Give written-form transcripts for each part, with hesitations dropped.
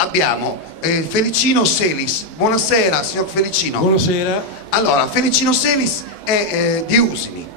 abbiamo Felicino Selis. Buonasera signor Felicino. Buonasera. Allora, Felicino Selis è di Usini.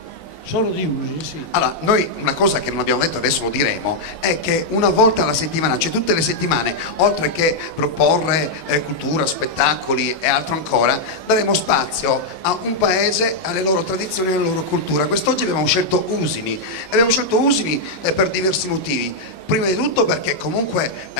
Sono di Usini, sì. Allora, noi una cosa che non abbiamo detto, adesso lo diremo, è che una volta alla settimana, cioè tutte le settimane, oltre che proporre cultura, spettacoli e altro ancora, daremo spazio a un paese, alle loro tradizioni e alla loro cultura. Quest'oggi abbiamo scelto Usini. Abbiamo scelto Usini per diversi motivi. Prima di tutto perché comunque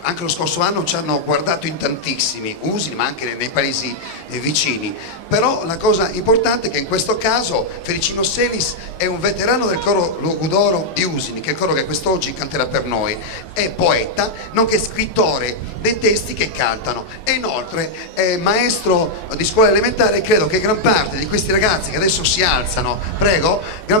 anche lo scorso anno ci hanno guardato in tantissimi, Usini ma anche nei paesi vicini. Però la cosa importante è che in questo caso Felicino Selis è un veterano del coro Logudoro di Usini, che è il coro che quest'oggi canterà per noi. È poeta, nonché scrittore dei testi che cantano, e inoltre è maestro di scuola elementare. Credo che gran parte di questi ragazzi che adesso si alzano, prego, gran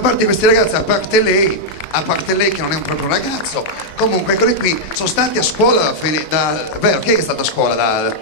parte di questi ragazzi, a parte lei che non è un proprio ragazzo, comunque eccoli qui, sono stati a scuola vero? Chi è che è stato a scuola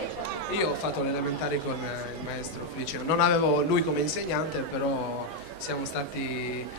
Io ho fatto le elementari con il maestro Felicino, non avevo lui come insegnante, però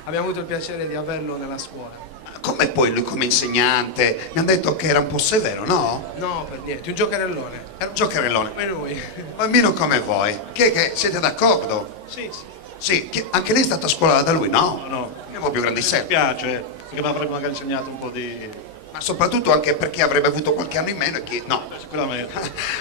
abbiamo avuto il piacere di averlo nella scuola. Come poi lui come insegnante? Mi hanno detto che era un po' severo, no? No, per niente, un giocherellone. Era un giocherellone. Come noi. Bambino come voi. Che siete d'accordo? Sì, sì. Sì, anche lei è stata a scuola da lui, no? No. È un po' più grandissimo. Mi piace, perché mi avrebbe magari insegnato un po' di... Ma soprattutto anche perché avrebbe avuto qualche anno in meno e chi... No. Sicuramente.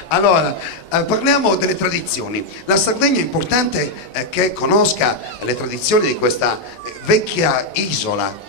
Allora, parliamo delle tradizioni. La Sardegna è importante che conosca le tradizioni di questa vecchia isola.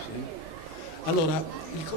Allora,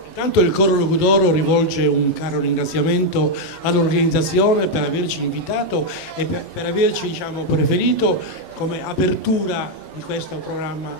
intanto il Coro Logudoro rivolge un caro ringraziamento all'organizzazione per averci invitato e per averci, diciamo, preferito come apertura di questo programma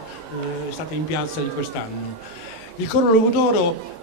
Estate in Piazza di quest'anno. Il Coro Logudoro,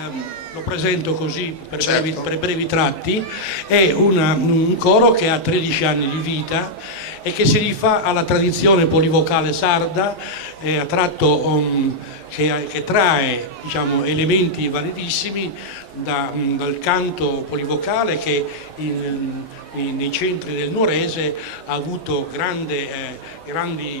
lo presento così per brevi tratti, è un coro che ha 13 anni di vita e che si rifà alla tradizione polivocale sarda, che trae, diciamo, elementi validissimi dal canto polivocale che nei centri del Nuorese ha avuto grandi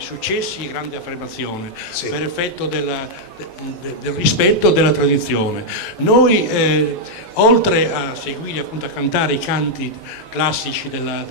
successi e grande affermazione, sì, per effetto del rispetto della tradizione. Noi oltre a seguire, appunto, a cantare i canti classici delle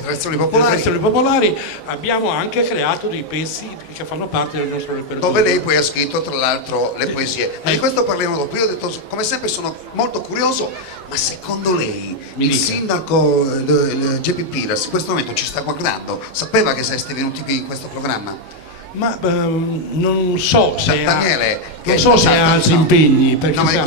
tradizioni popolari, abbiamo anche creato dei pezzi che fanno parte del nostro repertorio. Dove lei poi ha scritto tra l'altro le poesie. Ma di questo parliamo dopo. Io ho detto, come sempre sono molto curioso, ma secondo lei il sindaco il Geppi Piras in questo momento ci sta guardando? Sapeva che sareste venuti qui in questo programma? Ma non so se Daniele, ha altri impegni. No, ma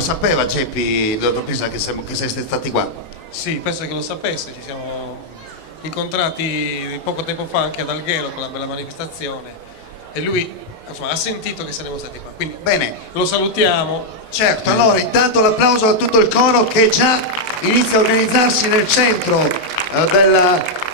sapeva Geppi, dottor Pisa, che siete stati qua? Sì, penso che lo sapesse, ci siamo incontrati poco tempo fa anche ad Alghero con la bella manifestazione e lui, insomma, ha sentito che saremmo stati qua, quindi bene, lo salutiamo. Certo, allora intanto l'applauso a tutto il coro che già inizia a organizzarsi nel centro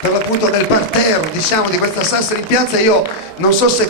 per l'appunto del parterre, diciamo, di questa Sassari in piazza. Io non so se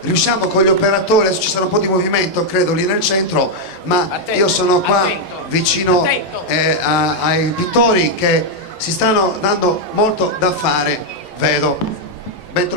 riusciamo con gli operatori, adesso ci sarà un po' di movimento credo lì nel centro, ma io sono qua vicino ai pittori che si stanno dando molto da fare, vedo.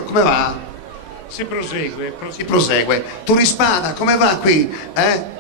Come va? Si prosegue. Si prosegue. Turispada, come va qui?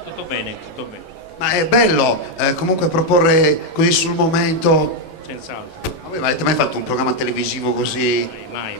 Tutto bene, tutto bene. Ma è bello comunque proporre così sul momento. Senz'altro. Ma voi avete mai fatto un programma televisivo così? Mai.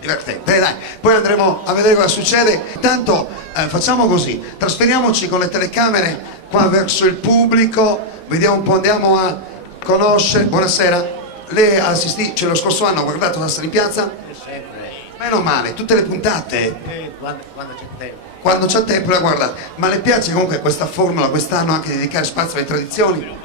Divertente, dai, poi andremo a vedere cosa succede. Intanto facciamo così, trasferiamoci con le telecamere qua verso il pubblico, vediamo un po', andiamo a conoscere. Buonasera, lei ha assistito, cioè lo scorso anno ha guardato la Sassari in piazza? Sempre. Meno male, tutte le puntate? Quando c'è tempo. Quando c'è tempo la guardate. Ma le piace comunque questa formula quest'anno anche di dedicare spazio alle tradizioni?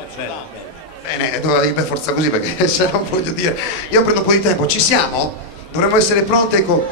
Bene, doveva dire per forza così perché se non voglio dire. Io prendo un po' di tempo, ci siamo? Dovremmo essere pronti con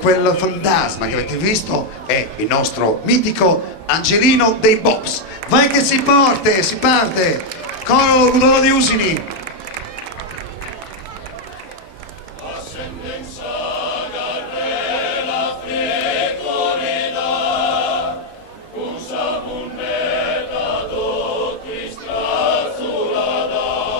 quel fantasma che avete visto, è il nostro mitico Angelino dei Bobs. Vai che si parte! Coro Logudoro di Usini.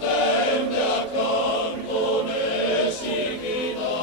Tende accanto ne si chita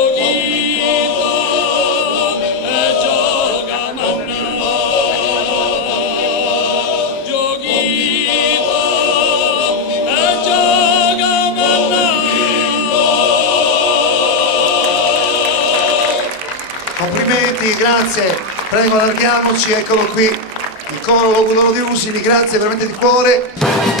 Complimenti, grazie. Prego, allarghiamoci, eccolo qui. Il coro Logudoro di Usini, grazie veramente di cuore.